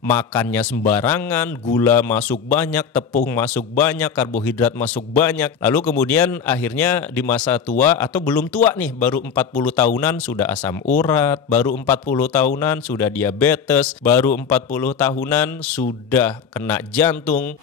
makannya sembarangan, gula masuk banyak, tepung masuk banyak, karbohidrat masuk banyak. Lalu kemudian akhirnya di masa tua atau belum tua nih, baru 40 tahunan sudah asam urat, baru 40 tahunan sudah diabetes, baru 40 tahunan sudah kena jantung.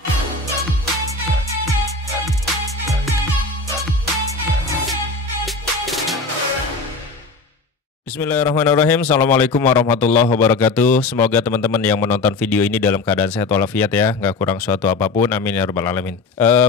Bismillahirrahmanirrahim. Assalamualaikum warahmatullahi wabarakatuh. Semoga teman-teman yang menonton video ini dalam keadaan sehat walafiat ya, nggak kurang suatu apapun. Amin ya rabbal alamin.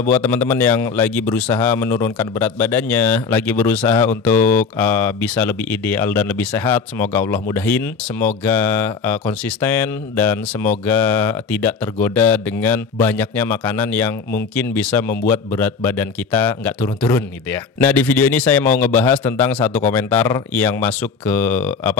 Buat teman-teman yang lagi berusaha menurunkan berat badannya, lagi berusaha untuk bisa lebih ideal dan lebih sehat, semoga Allah mudahin. Semoga konsisten dan semoga tidak tergoda dengan banyaknya makanan yang mungkin bisa membuat berat badan kita nggak turun-turun gitu ya. Nah, di video ini saya mau ngebahas tentang satu komentar yang masuk ke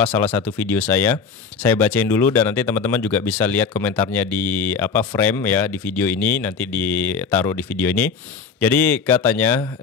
salah satu video saya. Saya bacain dulu dan nanti teman-teman juga bisa lihat komentarnya di frame ya di video ini, nanti ditaruh di video ini. Jadi katanya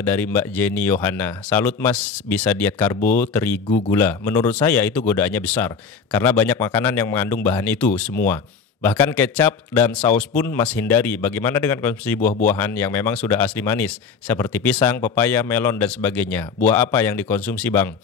dari Mbak Jenny Yohana, salut Mas bisa diet karbo, terigu, gula. Menurut saya itu godaannya besar karena banyak makanan yang mengandung bahan itu semua. Bahkan kecap dan saus pun Mas hindari. Bagaimana dengan konsumsi buah-buahan yang memang sudah asli manis seperti pisang, pepaya, melon dan sebagainya. Buah apa yang dikonsumsi Bang?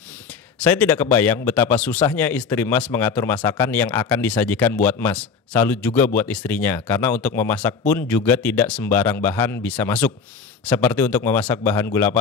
Saya tidak kebayang betapa susahnya istri Mas mengatur masakan yang akan disajikan buat Mas. Salut juga buat istrinya, karena untuk memasak pun juga tidak sembarang bahan bisa masuk. Seperti untuk memasak bahan gula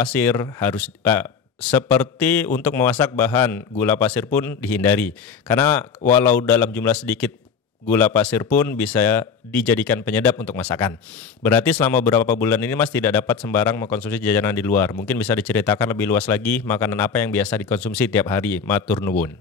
pasir pun dihindari. Karena walau dalam jumlah sedikit, gula pasir pun bisa dijadikan penyedap untuk masakan. Berarti selama beberapa bulan ini Mas tidak dapat sembarang mengkonsumsi jajanan di luar. Mungkin bisa diceritakan lebih luas lagi makanan apa yang biasa dikonsumsi tiap hari. Matur nuwun.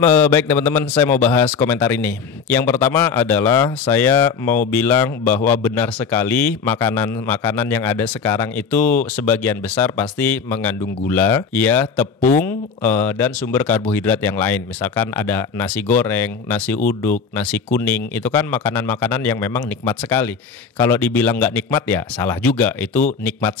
Baik teman-teman, saya mau bahas komentar ini. Yang pertama adalah saya mau bilang bahwa benar sekali makanan-makanan yang ada sekarang itu sebagian besar pasti mengandung gula, ya, tepung dan sumber karbohidrat yang lain. Misalkan ada nasi goreng, nasi uduk, nasi kuning, itu kan makanan-makanan yang memang nikmat sekali. Kalau dibilang nggak nikmat ya salah juga, itu nikmat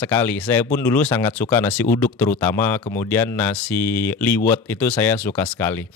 sekali. Saya pun dulu sangat suka nasi uduk terutama, kemudian nasi liwet itu saya suka sekali.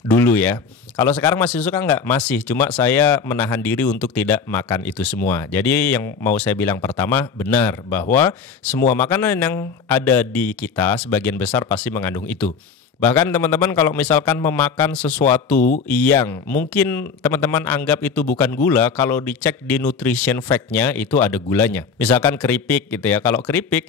Dulu ya. Kalau sekarang masih suka nggak? Masih, cuma saya menahan diri untuk tidak makan itu semua. Jadi yang mau saya bilang pertama, benar bahwa semua makanan yang ada di kita sebagian besar pasti mengandung itu. Bahkan teman-teman kalau misalkan memakan sesuatu yang mungkin teman-teman anggap itu bukan gula, kalau dicek di nutrition fact-nya itu ada gulanya. Misalkan keripik gitu ya. Kalau keripik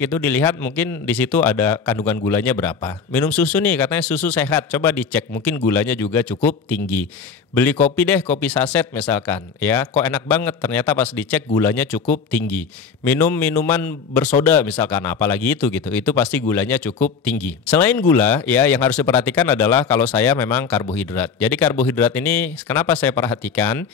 itu dilihat mungkin di situ ada kandungan gulanya berapa. Minum susu nih, katanya susu sehat. Coba dicek, mungkin gulanya juga cukup tinggi. Beli kopi deh, kopi saset misalkan. Ya, kok enak banget, ternyata pas dicek gulanya cukup tinggi. Minum minuman bersoda misalkan, apalagi itu gitu. Itu pasti gulanya cukup tinggi. Selain gula ya, yang harus diperhatikan adalah kalau saya memang karbohidrat. Jadi karbohidrat ini kenapa saya perhatikan?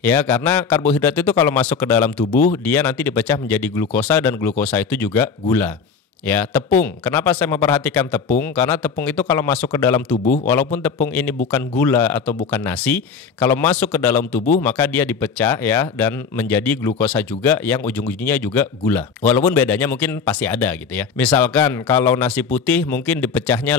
Ya, karena karbohidrat itu kalau masuk ke dalam tubuh, dia nanti dipecah menjadi glukosa dan glukosa itu juga gula. Ya, tepung. Kenapa saya memperhatikan tepung? Karena tepung itu kalau masuk ke dalam tubuh, walaupun tepung ini bukan gula atau bukan nasi, kalau masuk ke dalam tubuh maka dia dipecah ya dan menjadi glukosa juga yang ujung-ujungnya juga gula. Walaupun bedanya mungkin pasti ada gitu ya. Misalkan kalau nasi putih mungkin dipecahnya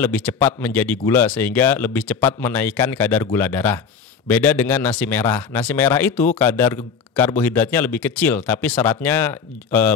lebih cepat menjadi gula sehingga lebih cepat menaikkan kadar gula darah. Beda dengan nasi merah. Nasi merah itu kadar karbohidratnya lebih kecil tapi seratnya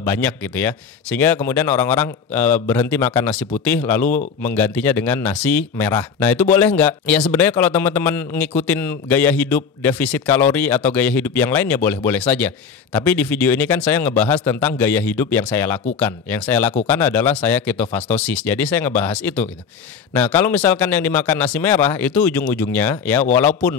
banyak gitu ya. Sehingga kemudian orang-orang berhenti makan nasi putih lalu menggantinya dengan nasi merah. Nah, itu boleh nggak? Ya sebenarnya kalau teman-teman ngikutin gaya hidup defisit kalori atau gaya hidup yang lain ya boleh-boleh saja. Tapi di video ini kan saya ngebahas tentang gaya hidup yang saya lakukan. Yang saya lakukan adalah saya ketofastosis. Jadi saya ngebahas itu gitu. Nah, kalau misalkan yang dimakan nasi merah itu ujung-ujungnya ya walaupun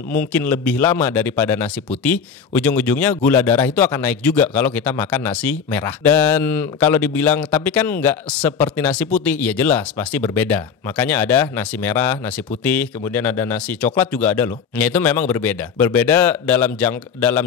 mungkin lebih lama daripada nasi putih, ujung-ujungnya gula darah itu akan naik juga kalau kita makan nasi merah. Dan kalau dibilang tapi kan nggak seperti nasi putih, ya jelas pasti berbeda. Makanya ada nasi merah, nasi putih, kemudian ada nasi coklat juga ada loh. Ya itu memang berbeda. Berbeda dalam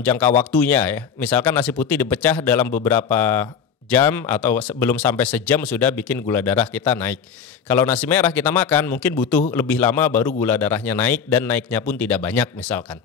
jangka waktunya ya. Misalkan nasi putih dipecah dalam beberapa jam atau belum sampai sejam sudah bikin gula darah kita naik. Kalau nasi merah kita makan mungkin butuh lebih lama baru gula darahnya naik dan naiknya pun tidak banyak misalkan.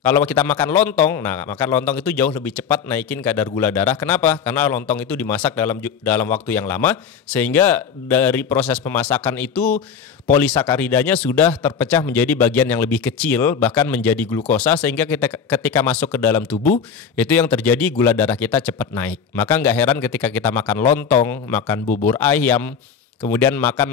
Kalau kita makan lontong, nah makan lontong itu jauh lebih cepat naikin kadar gula darah. Kenapa? Karena lontong itu dimasak dalam waktu yang lama, sehingga dari proses pemasakan itu polisakaridanya sudah terpecah menjadi bagian yang lebih kecil, bahkan menjadi glukosa, sehingga ketika masuk ke dalam tubuh itu yang terjadi gula darah kita cepat naik. Maka nggak heran ketika kita makan lontong, makan bubur ayam, kemudian makan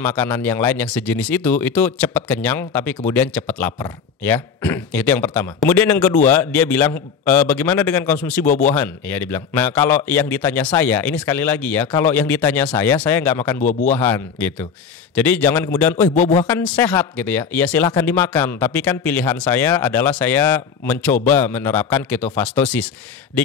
makanan yang lain yang sejenis itu cepat kenyang tapi kemudian cepat lapar, ya. Itu yang pertama. Kemudian yang kedua, dia bilang bagaimana dengan konsumsi buah-buahan? Ya, dia bilang. Nah, kalau yang ditanya saya, ini sekali lagi ya, kalau yang ditanya saya nggak makan buah-buahan gitu. Jadi jangan kemudian, buah-buah kan sehat gitu ya. Ya silahkan dimakan, tapi kan pilihan saya adalah saya mencoba menerapkan ketofastosis. Di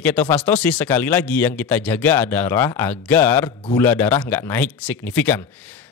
ketofastosis sekali lagi yang kita jaga adalah agar gula darah nggak naik signifikan.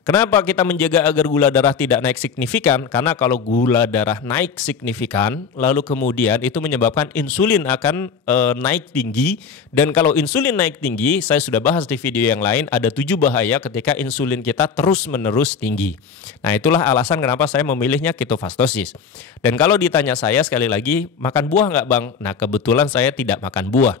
Kenapa kita menjaga agar gula darah tidak naik signifikan? Karena kalau gula darah naik signifikan, lalu kemudian itu menyebabkan insulin akan naik tinggi. Dan kalau insulin naik tinggi, saya sudah bahas di video yang lain, ada 7 bahaya ketika insulin kita terus-menerus tinggi. Nah, itulah alasan kenapa saya memilihnya ketofastosis. Dan kalau ditanya saya sekali lagi, makan buah nggak Bang? Nah, kebetulan saya tidak makan buah.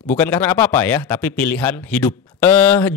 Bukan karena apa-apa ya, tapi pilihan hidup.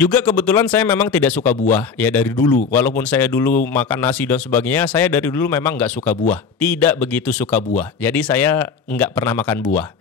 Juga kebetulan saya memang tidak suka buah ya dari dulu. Walaupun saya dulu makan nasi dan sebagainya, saya dari dulu memang nggak suka buah. Tidak begitu suka buah. Jadi saya nggak pernah makan buah.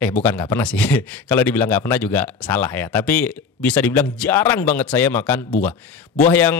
Bukan nggak pernah sih. Kalau dibilang nggak pernah juga salah ya. Tapi bisa dibilang jarang banget saya makan buah. Buah yang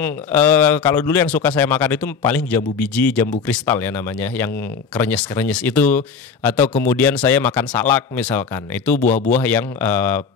kalau dulu yang suka saya makan itu paling jambu biji, jambu kristal ya namanya, yang krenyes-krenyes itu. Atau kemudian saya makan salak misalkan. Itu buah-buah yang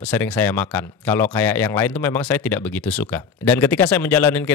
sering saya makan. Kalau kayak yang lain tuh memang saya tidak begitu suka. Dan ketika saya menjalani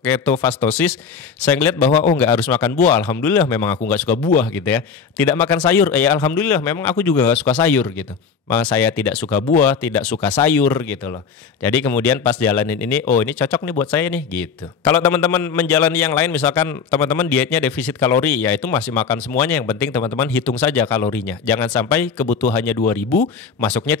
ketofastosis, saya ngeliat bahwa nggak harus makan buah. Alhamdulillah memang aku nggak suka buah gitu ya. Tidak makan sayur, alhamdulillah memang aku juga nggak suka sayur gitu. Saya tidak suka buah, tidak suka sayur gitu loh. Jadi kemudian pas jalanin ini, ini cocok nih buat saya nih gitu. Kalau teman-teman menjalani yang lain, misalkan teman-teman dietnya defisit kalori, ya itu masih makan semuanya. Yang penting teman-teman hitung saja kalorinya. Jangan sampai kebutuhannya 2.000, masuknya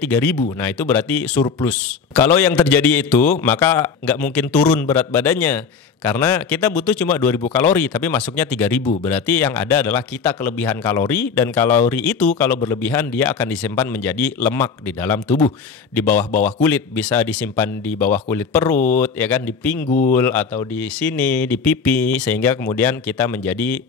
3.000. Nah itu berarti surplus. Kalau yang terjadi itu, maka nggak mungkin turun berat badannya. Karena kita butuh cuma 2.000 kalori tapi masuknya 3.000. Berarti yang ada adalah kita kelebihan kalori, dan kalori itu kalau berlebihan dia akan disimpan menjadi lemak di dalam tubuh. Di bawah-bawah kulit, bisa disimpan di bawah kulit perut, ya kan, di pinggul atau di sini, di pipi, sehingga kemudian kita menjadi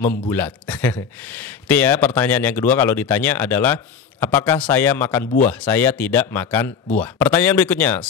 membulat. Itu ya pertanyaan yang kedua kalau ditanya adalah apakah saya makan buah? Saya tidak makan buah. Pertanyaan berikutnya,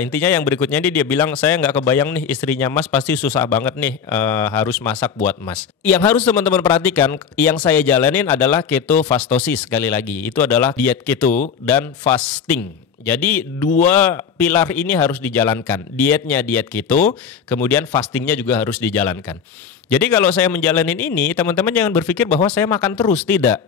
intinya yang berikutnya dia bilang saya nggak kebayang nih istrinya Mas pasti susah banget nih harus masak buat Mas. Yang harus teman-teman perhatikan, yang saya jalanin adalah ketofastosis sekali lagi. Itu adalah diet keto dan fasting. Jadi 2 pilar ini harus dijalankan. Dietnya diet keto, kemudian fastingnya juga harus dijalankan. Jadi kalau saya menjalanin ini, teman-teman jangan berpikir bahwa saya makan terus, tidak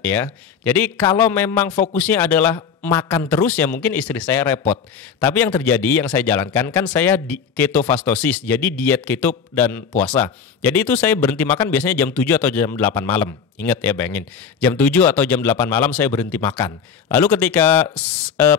ya. Jadi kalau memang fokusnya adalah makan terus ya mungkin istri saya repot. Tapi yang terjadi, yang saya jalankan kan saya di ketofastosis, jadi diet keto dan puasa. Jadi itu saya berhenti makan biasanya jam 7 atau jam 8 malam. Ingat ya, bayangin. Jam 7 atau jam 8 malam saya berhenti makan. Lalu ketika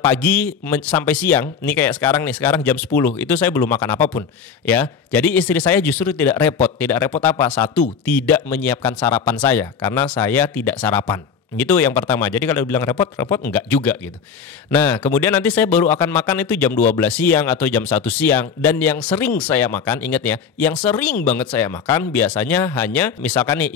pagi sampai siang, nih kayak sekarang jam 10, itu saya belum makan apapun ya. Jadi istri saya justru tidak repot. Tidak repot apa? Satu, tidak menyiapkan sarapan saya karena saya tidak sarapan. Gitu yang pertama. Jadi kalau bilang repot enggak juga gitu. Nah, kemudian nanti saya baru akan makan itu jam 12 siang atau jam 1 siang. Dan yang sering saya makan, ingat ya, yang sering banget saya makan biasanya hanya misalkan nih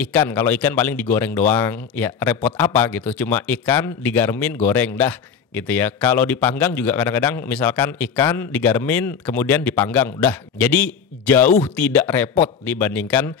ikan. Kalau ikan paling digoreng doang, ya repot apa gitu. Cuma ikan digarmin goreng dah gitu ya. Kalau dipanggang juga kadang-kadang misalkan ikan digarmin kemudian dipanggang udah. Jadi jauh tidak repot dibandingkan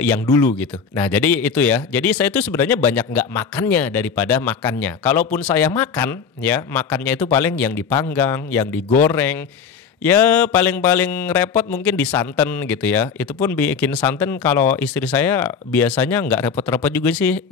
yang dulu gitu. Nah jadi itu ya. Jadi saya itu sebenarnya banyak nggak makannya daripada makannya. Kalaupun saya makan ya, makannya itu paling yang dipanggang, yang digoreng. Ya paling-paling repot mungkin di santan gitu ya. Itu pun bikin santan kalau istri saya biasanya nggak repot-repot juga sih.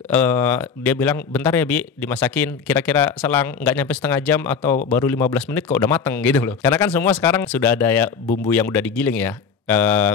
Dia bilang bentar ya Bi dimasakin, kira-kira selang nggak nyampe setengah jam atau baru 15 menit kok udah mateng gitu loh. Karena kan semua sekarang sudah ada ya bumbu yang udah digiling ya.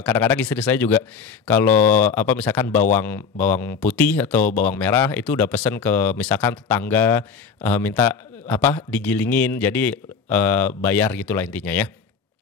Kadang-kadang istri saya juga kalau misalkan bawang putih atau bawang merah itu udah pesen ke misalkan tetangga, minta digilingin, jadi bayar gitulah intinya ya.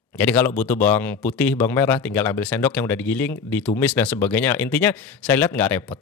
Jadi kalau butuh bawang putih, bawang merah, tinggal ambil sendok yang udah digiling, ditumis dan sebagainya. Intinya saya lihat nggak repot.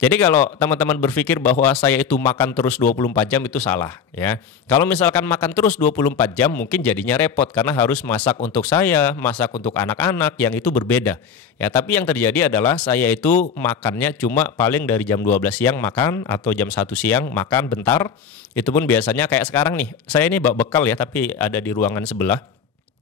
Jadi kalau teman-teman berpikir bahwa saya itu makan terus 24 jam itu salah ya. Kalau misalkan makan terus 24 jam mungkin jadinya repot karena harus masak untuk saya, masak untuk anak-anak yang itu berbeda. Ya, tapi yang terjadi adalah saya itu makannya cuma paling dari jam 12 siang makan atau jam 1 siang makan bentar. Itu pun biasanya kayak sekarang nih. Saya ini bawa bekal ya tapi ada di ruangan sebelah.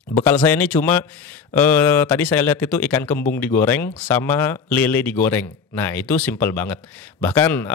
Bekal saya ini cuma tadi saya lihat itu ikan kembung digoreng sama lele digoreng. Nah itu simple banget. Bahkan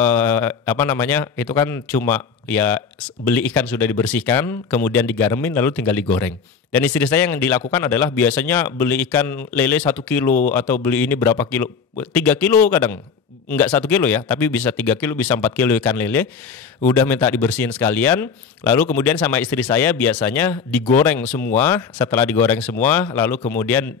apa namanya itu kan cuma ya beli ikan sudah dibersihkan, kemudian digaremin lalu tinggal digoreng. Dan istri saya yang dilakukan adalah biasanya beli ikan lele 1 kilo atau beli ini berapa kilo, 3 kilo kadang. Enggak 1 kilo ya, tapi bisa 3 kilo, bisa 4 kilo ikan lele. Udah minta dibersihin sekalian, lalu kemudian sama istri saya biasanya digoreng semua. Setelah digoreng semua, lalu kemudian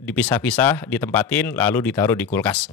dipisah-pisah, ditempatin, lalu ditaruh di kulkas.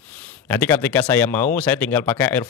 Nanti ketika saya mau, saya tinggal pakai air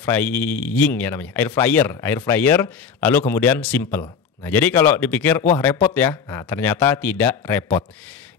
frying ya namanya, air fryer, lalu kemudian simple. Nah jadi kalau dipikir, wah repot ya, nah ternyata tidak repot.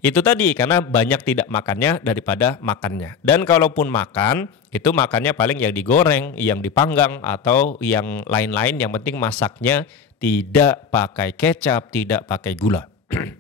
Itu tadi karena banyak tidak makannya daripada makannya. Dan kalaupun makan, itu makannya paling yang digoreng, yang dipanggang, atau yang lain-lain. Yang penting masaknya tidak pakai kecap, tidak pakai gula.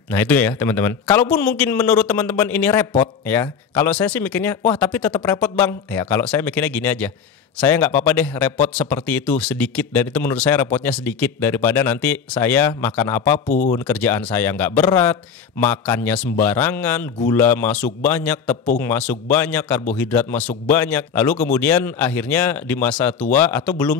Nah itu ya teman-teman. Kalaupun mungkin menurut teman-teman ini repot ya. Kalau saya sih mikirnya, wah tapi tetap repot bang. Ya kalau saya mikirnya gini aja. Saya nggak apa-apa deh repot seperti itu sedikit, dan itu menurut saya repotnya sedikit daripada nanti saya makan apapun, kerjaan saya nggak berat, makannya sembarangan, gula masuk banyak, tepung masuk banyak, karbohidrat masuk banyak, lalu kemudian akhirnya di masa tua atau belum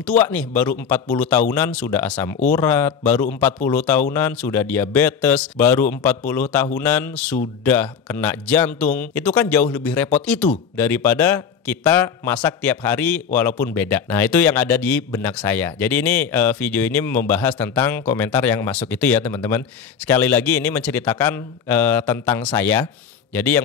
tua nih, baru 40 tahunan sudah asam urat, baru 40 tahunan sudah diabetes, baru 40 tahunan sudah kena jantung. Itu kan jauh lebih repot itu daripada kita masak tiap hari walaupun beda. Nah itu yang ada di benak saya. Jadi ini video ini membahas tentang komentar yang masuk itu ya teman-teman. Sekali lagi ini menceritakan tentang saya. Jadi yang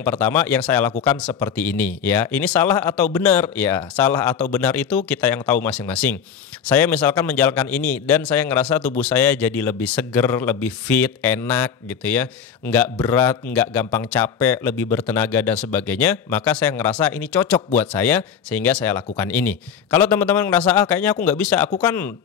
pertama yang saya lakukan seperti ini ya. Ini salah atau benar? Ya salah atau benar itu kita yang tahu masing-masing. Saya misalkan menjalankan ini dan saya ngerasa tubuh saya jadi lebih seger, lebih fit, enak gitu ya. Nggak berat, nggak gampang capek, lebih bertenaga dan sebagainya. Maka saya ngerasa ini cocok buat saya sehingga saya lakukan ini. Kalau teman-teman ngerasa kayaknya aku nggak bisa, aku kan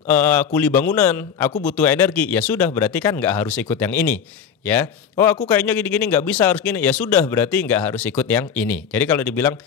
kuli bangunan, aku butuh energi. Ya sudah berarti kan nggak harus ikut yang ini. Ya, oh aku kayaknya gini-gini nggak bisa harus gini. Ya sudah berarti nggak harus ikut yang ini. Jadi kalau dibilang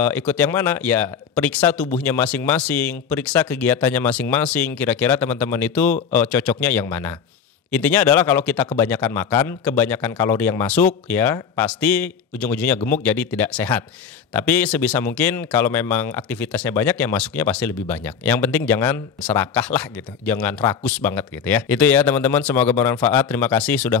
ikut yang mana, ya periksa tubuhnya masing-masing, periksa kegiatannya masing-masing. Kira-kira teman-teman itu cocoknya yang mana? Intinya adalah kalau kita kebanyakan makan, kebanyakan kalori yang masuk, ya pasti ujung-ujungnya gemuk jadi tidak sehat. Tapi sebisa mungkin kalau memang aktivitasnya banyak, ya masuknya pasti lebih banyak. Yang penting jangan serakah lah gitu, jangan rakus banget gitu ya. Itu ya teman-teman, semoga bermanfaat. Terima kasih sudah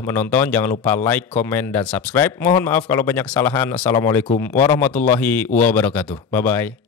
menonton. Jangan lupa like, komen, dan subscribe. Mohon maaf kalau banyak kesalahan. Assalamualaikum warahmatullahi wabarakatuh. Bye-bye.